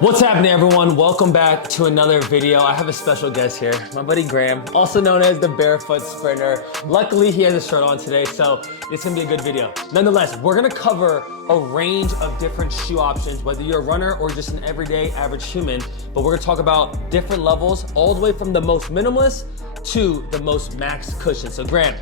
What's happening, everyone? Welcome back to another video. I have a special guest here, my buddy Graham, also known as the Barefoot Sprinter. Luckily, he has a shirt on today, so it's gonna be a good video. Nonetheless, we're gonna cover a range of different shoe options, whether you're a runner or just an everyday average human, but we're gonna talk about different levels, all the way from the most minimalist to the most max cushion. So Graham,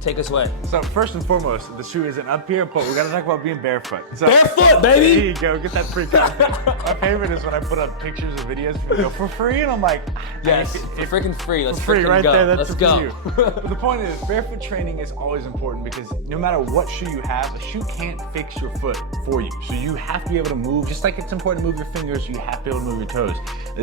take us away. So first and foremost, the shoe isn't up here, but we gotta talk about being barefoot. So, Barefoot, baby! There you go, get that free content. My favorite is when I put up pictures or videos, people go, for free? And I'm like, yes, for freaking free. Let's free freaking right go. there, that's Let's go. But the point is, barefoot training is always important because no matter what shoe you have, a shoe can't fix your foot for you. So you have to be able to move, just like it's important to move your fingers, you have to be able to move your toes. It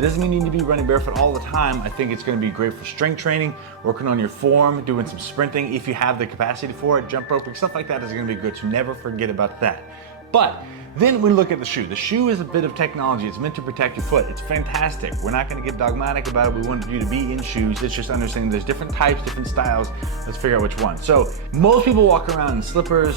doesn't mean you need to be running barefoot all the time. I think it's gonna be great for strength training, working on your form, doing some sprinting if you have the capacity for it, jump roping, stuff like that is gonna be good, so never forget about that. But then we look at the shoe. The shoe is a bit of technology. It's meant to protect your foot. It's fantastic. We're not gonna get dogmatic about it. We want you to be in shoes. It's just understanding there's different types, different styles. Let's figure out which one. So most people walk around in slippers,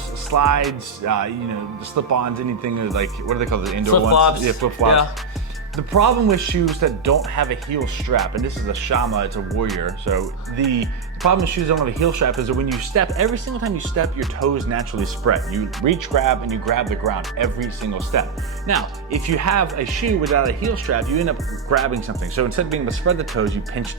slides, the slip-ons, anything like, what do they call the indoor Flip-flops. ones? Yeah, flip-flops. Yeah. The problem with shoes that don't have a heel strap, and this is a Shama, it's a Warrior, so the problem with shoes that don't have a heel strap is that when you step, every single time you step, your toes naturally spread. You reach, grab, and you grab the ground every single step. Now, if you have a shoe without a heel strap, you end up grabbing something. So instead of being able to spread the toes, you pinch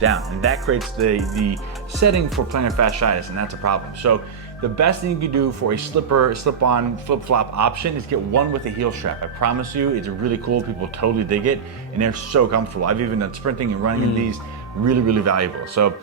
down, and that creates the setting for plantar fasciitis, and that's a problem. So the best thing you can do for a slipper, slip-on, flip-flop option is get one with a heel strap. I promise you, it's really cool. People totally dig it, and they're so comfortable. I've even done sprinting and running in these. Really, really valuable. So,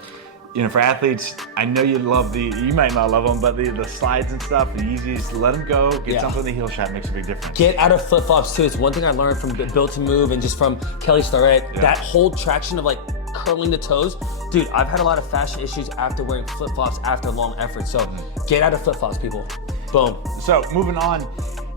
for athletes, I know you might not love them, but the slides and stuff, the Yeezys, let them go. Get something with a heel strap, makes a big difference. Get out of flip-flops too. It's one thing I learned from Built to Move and just from Kelly Starrett. Yeah. That whole traction of like curling the toes. Dude, I've had a lot of fascia issues after wearing flip-flops after long effort. So get out of flip-flops, people. Boom. So moving on,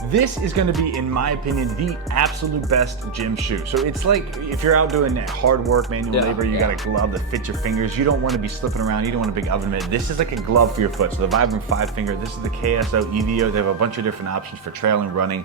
this is gonna be, in my opinion, the absolute best gym shoe. So it's like if you're out doing hard work, manual labor, you got a glove that fits your fingers. You don't wanna be slipping around, you don't want a big oven mitt. This is like a glove for your foot. So the Vibram 5-finger, this is the KSO EVO. They have a bunch of different options for trail and running.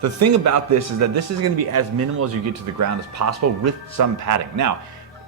The thing about this is that this is gonna be as minimal as you get to the ground as possible with some padding. Now,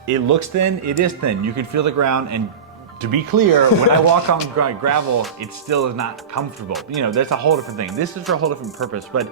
it looks thin, it is thin. You can feel the ground, and to be clear, when I walk on gravel, it still is not comfortable. That's a whole different thing. This is for a whole different purpose, but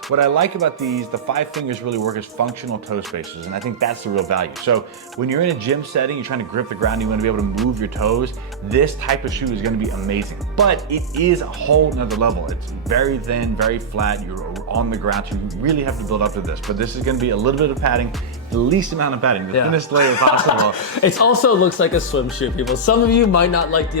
what I like about these, the 5 fingers really work as functional toe spacers, and I think that's the real value. So when you're in a gym setting, you're trying to grip the ground, you want to be able to move your toes, this type of shoe is going to be amazing. But it is a whole nother level. It's very thin, very flat, you're on the ground, so you really have to build up to this. But this is going to be a little bit of padding, the least amount of padding, the thinnest layer possible. It also looks like a swim shoe, people. Some of you might not like the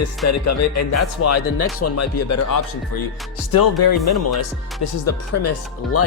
aesthetic of it, and that's why the next one might be a better option for you. Still very minimalist. This is the Primus Light.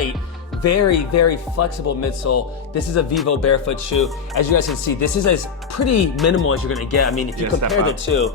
Very, very flexible midsole. This is a Vivo barefoot shoe. As you guys can see, this is as pretty minimal as you're gonna get. I mean, if you compare the two,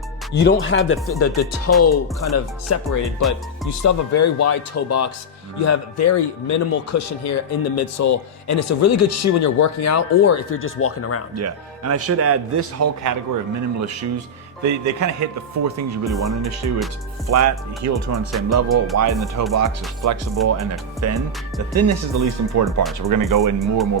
you don't have the toe kind of separated, but you still have a very wide toe box. You have very minimal cushion here in the midsole, and it's a really good shoe when you're working out or if you're just walking around. Yeah, and I should add, this whole category of minimalist shoes, they kind of hit the 4 things you really want in a shoe. It's flat, heel to on the same level, wide in the toe box, it's flexible, and they're thin. The thinness is the least important part, so we're gonna go in more and more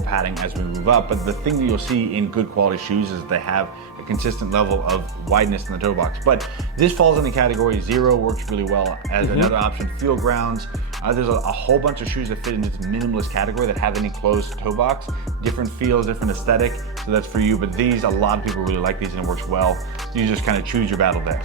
padding as we move up, but the thing that you'll see in good quality shoes is they have a consistent level of wideness in the toe box. But this falls in the category 0, works really well as another option. Feel grounds. There's a whole bunch of shoes that fit into this minimalist category that have any closed toe box, different feels, different aesthetic, so that's for you. But these, a lot of people really like these and it works well. You just kind of choose your battle there.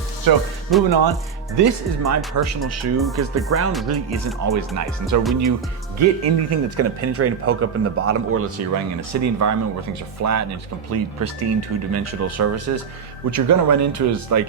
So moving on, this is my personal shoe because the ground really isn't always nice. And so when you get anything that's gonna penetrate and poke up in the bottom, or let's say you're running in a city environment where things are flat and it's complete, pristine, 2-dimensional surfaces, what you're gonna run into is like,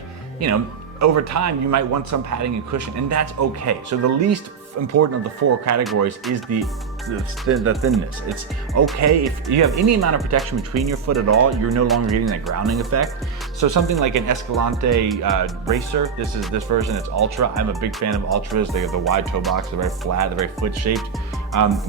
over time, you might want some padding and cushion, and that's okay. So the least important of the 4 categories is the thinness. It's okay if you have any amount of protection between your foot at all, you're no longer getting that grounding effect. So something like an Escalante Racer, this version, it's Ultra. I'm a big fan of Ultras. They have the wide toe box, they're very flat, they're very foot shaped.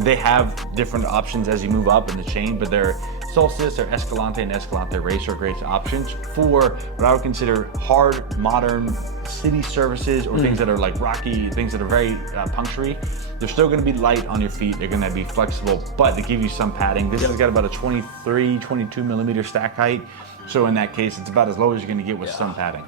They have different options as you move up in the chain, but they're Solstice or Escalante and Escalante Race are great options for what I would consider hard, modern city services or things that are like rocky, things that are very punctury. They're still going to be light on your feet. They're going to be flexible, but they give you some padding. This has got about a 23, 22 millimeter stack height. So in that case, it's about as low as you're going to get with some padding.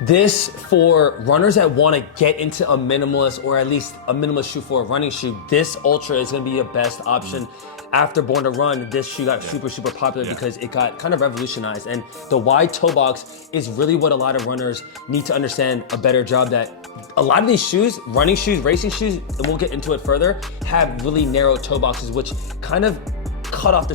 This, for runners that want to get into a minimalist or at least a minimalist shoe for a running shoe, this Ultra is going to be your best option. After Born to Run, this shoe got super popular because it got kind of revolutionized. And the wide toe box is really what a lot of runners need to understand a better job that a lot of these shoes, running shoes, racing shoes, and we'll get into it further, have really narrow toe boxes, which kind of cut off the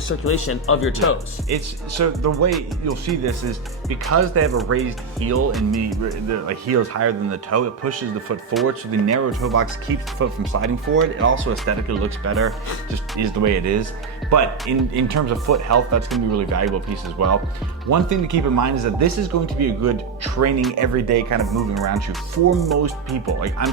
circulation of your toes. So the way you'll see this is because they have a raised heel and the heel is higher than the toe, it pushes the foot forward, so the narrow toe box keeps the foot from sliding forward. It also aesthetically looks better, just is the way it is. But in terms of foot health, that's going to be a really valuable piece as well. One thing to keep in mind is that this is going to be a good training everyday kind of moving around shoe for most people. Like I'm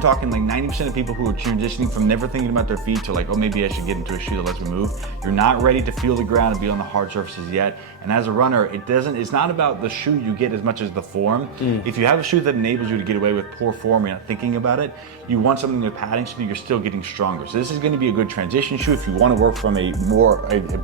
talking like 90% of people who are transitioning from never thinking about their feet to like, oh, maybe I should get into a shoe that lets me move. You're not ready to feel the ground and be on the hard surfaces yet. And as a runner, it's not about the shoe you get as much as the form. If you have a shoe that enables you to get away with poor form, you're not thinking about it, you want something with padding so that you're still getting stronger. So this is going to be a good transition shoe if you want to work from a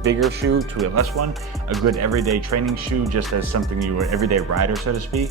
bigger shoe to a less one, a good everyday training shoe just as something you were everyday rider, so to speak.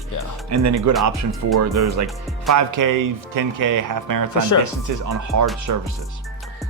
And then a good option for those like 5K, 10K, half marathon distances on hard surfaces.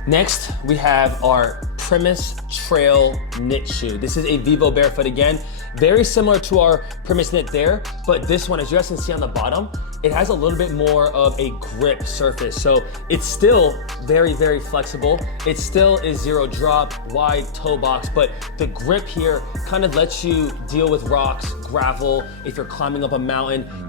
Next, we have our Primus Trail Knit shoe. This is a Vivo Barefoot again, very similar to our Primus Knit there, but this one, as you guys can see on the bottom, it has a little bit more of a grip surface. So it's still very flexible. It still is zero drop, wide toe box, but the grip here kind of lets you deal with rocks, gravel, if you're climbing up a mountain.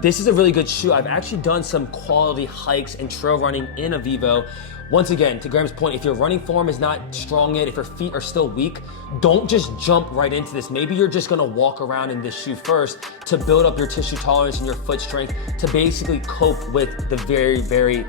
This is a really good shoe. I've actually done some quality hikes and trail running in a Vivo. Once again, to Graham's point, if your running form is not strong yet, if your feet are still weak, don't just jump right into this. Maybe you're just gonna walk around in this shoe first to build up your tissue tolerance and your foot strength to basically cope with the very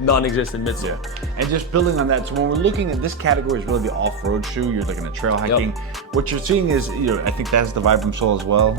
non-existent midsole. And just building on that, so when we're looking at this category is really the off-road shoe, you're looking at trail hiking. What you're seeing is, I think that's the Vibram sole as well.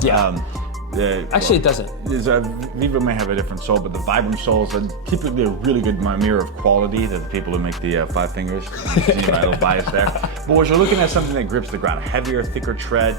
Actually, it doesn't. Vivo may have a different sole, but the Vibram soles are typically a really good mirror of quality that the people who make the 5 fingers. See my little bias there. But what you're looking at something that grips the ground, heavier, thicker tread,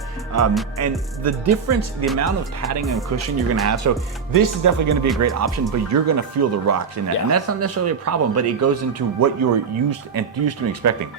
and the difference, the amount of padding and cushion you're going to have. So this is definitely going to be a great option, but you're going to feel the rocks in that, and that's not necessarily a problem. But it goes into what you're used to and expecting.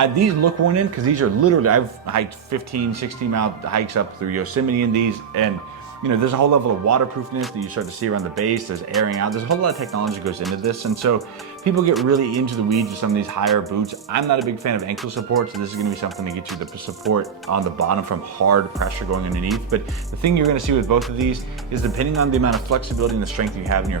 These look worn in because these are literally, I've hiked 15, 16-mile hikes up through Yosemite in these, and there's a whole level of waterproofness that you start to see around the base. There's airing out. There's a whole lot of technology that goes into this. And so people get really into the weeds with some of these higher boots. I'm not a big fan of ankle support, so this is going to be something to get you the support on the bottom from hard pressure going underneath. But the thing you're going to see with both of these is depending on the amount of flexibility and the strength you have in your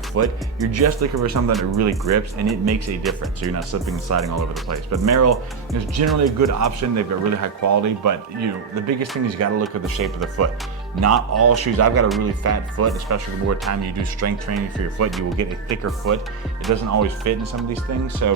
foot, you're just looking for something that really grips, and it makes a difference. So you're not slipping and sliding all over the place. But Merrell is generally a good option. They've got really high quality, but the biggest thing is you got to look at the shape of the foot. Not all shoes. I've got a really fat foot, especially the more time you do strength training for your foot, you will get a thicker foot. It doesn't always fit in some of these things, so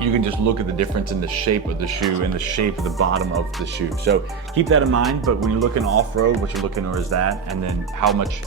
you can just look at the difference in the shape of the shoe and the shape of the bottom of the shoe. So keep that in mind, but when you're looking off-road, what you're looking for is that, and then how much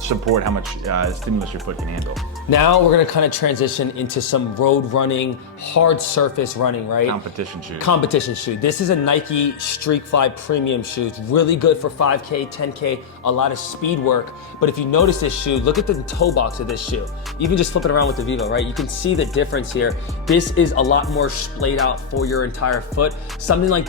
support, how much stimulus your foot can handle. Now we're gonna kind of transition into some road running, hard surface running, right? Competition shoes. Competition shoe. This is a Nike Streakfly premium shoe. It's really good for 5K, 10K, a lot of speed work. But if you notice this shoe, look at the toe box of this shoe. Even just flipping around with the Vivo, right? You can see the difference here. This is a lot more splayed out for your entire foot. Something like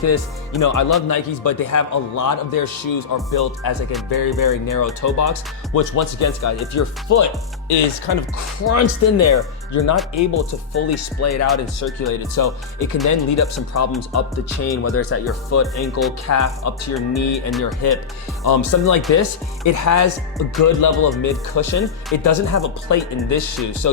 this, I love Nikes, but they have a lot of their shoes are built as like a very narrow toe box, which once again, guys, if your foot is kind of crunched in there, you're not able to fully splay it out and circulate it. So it can then lead up some problems up the chain, whether it's at your foot, ankle, calf, up to your knee and your hip. Something like this, it has a good level of mid cushion. It doesn't have a plate in this shoe. So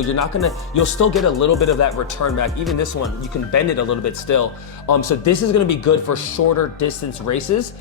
you'll still get a little bit of that return back. Even this one, you can bend it a little bit still. So this is gonna be good for shorter distance races.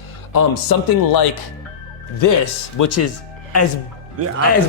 Something like this, which is as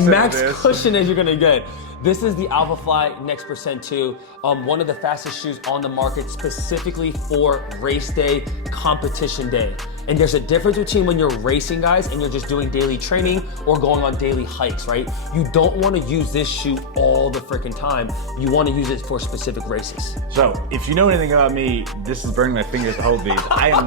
max cushion as you're gonna get. This is the Alphafly Next Percent 2, one of the fastest shoes on the market specifically for race day, competition day. And there's a difference between when you're racing, guys, and you're just doing daily training or going on daily hikes, right? You don't want to use this shoe all the freaking time. You want to use it for specific races. So if you know anything about me, this is burning my fingers to hold these. I am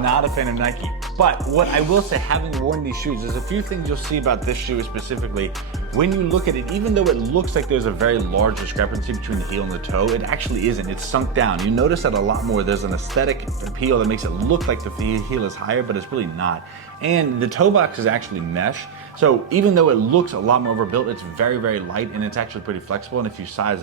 not a fan of Nike. But what I will say, having worn these shoes, there's a few things you'll see about this shoe specifically. When you look at it, even though it looks like there's a very large discrepancy between the heel and the toe, it actually isn't. It's sunk down. You notice that a lot more. There's an aesthetic appeal that makes it look like the heel is higher, but it's really not. And the toe box is actually mesh. So even though it looks a lot more overbuilt, it's very, very light and it's actually pretty flexible. And if you size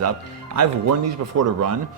up, I've worn these before to run.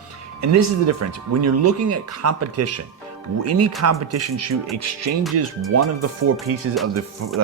And this is the difference. When you're looking at competition, any competition shoe exchanges one of the 4 pieces of the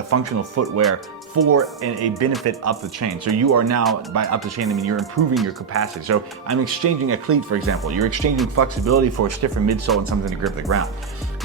functional footwear for a benefit up the chain. So you are now, by up the chain, I mean you're improving your capacity. So I'm exchanging a cleat, for example. You're exchanging flexibility for a stiffer midsole and something to grip the ground.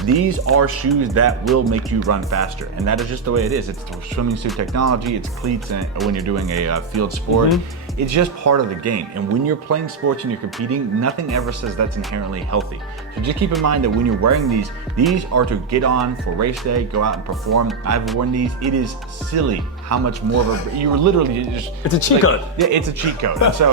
These are shoes that will make you run faster, and that is just the way it is. It's swimming suit technology, it's cleats when you're doing a field sport. It's just part of the game. And when you're playing sports and you're competing, nothing ever says that's inherently healthy. So just keep in mind that when you're wearing these are to get on for race day, go out and perform. I've worn these. It is silly how much more of you were literally just. It's a cheat code. Yeah, it's a cheat code. And so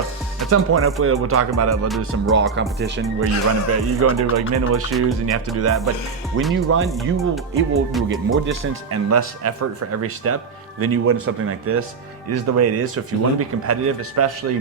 at some point, hopefully we'll talk about it. We'll do some raw competition where you run a bit, you go and do like minimalist shoes and you have to do that. But when you run, you will get more distance and less effort for every step than you would in something like this. It is the way it is. So if you want to be competitive, especially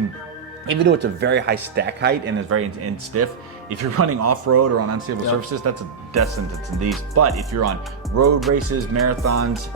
even though it's a very high stack height and it's very stiff, if you're running off-road or on unstable surfaces, that's a death sentence in these. But if you're on road races, marathons,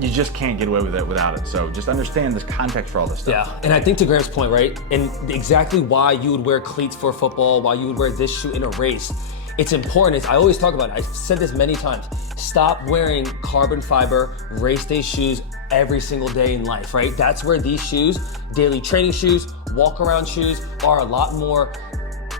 you just can't get away with it without it. So just understand this context for all this stuff. Yeah, and I think to Graham's point, right? And exactly why you would wear cleats for football, why you would wear this shoe in a race. It's important. I always talk about it. I've said this many times. Stop wearing carbon fiber race day shoes every single day in life, right? That's where these shoes, daily training shoes, walk around shoes, are a lot more,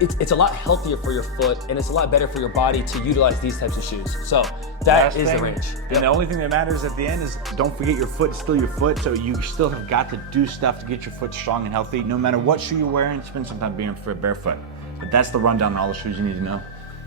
it's a lot healthier for your foot and it's a lot better for your body to utilize these types of shoes. So that is the range. And the only thing that matters at the end is don't forget your foot is still your foot. So you still have got to do stuff to get your foot strong and healthy. No matter what shoe you're wearing, spend some time being barefoot. But that's the rundown on all the shoes you need to know.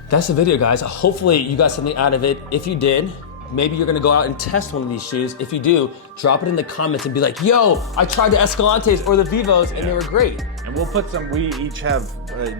That's the video, guys. Hopefully you got something out of it. If you did, maybe you're gonna go out and test one of these shoes. If you do, drop it in the comments and be like, yo, I tried the Escalantes or the Vivos and they were great. And we'll put we each have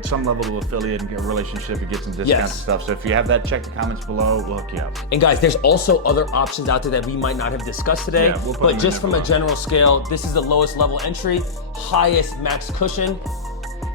some level of affiliate and get a relationship and get some discounts and stuff. So if you have that, check the comments below, we'll hook you up. And guys, there's also other options out there that we might not have discussed today, but just from a general scale, this is the lowest level entry, highest max cushion.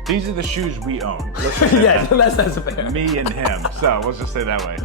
These are the shoes we own. Yeah, that's fair. Me and him. So let's just say that way.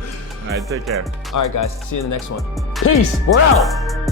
All right, take care. All right, guys, see you in the next one. Peace, we're out.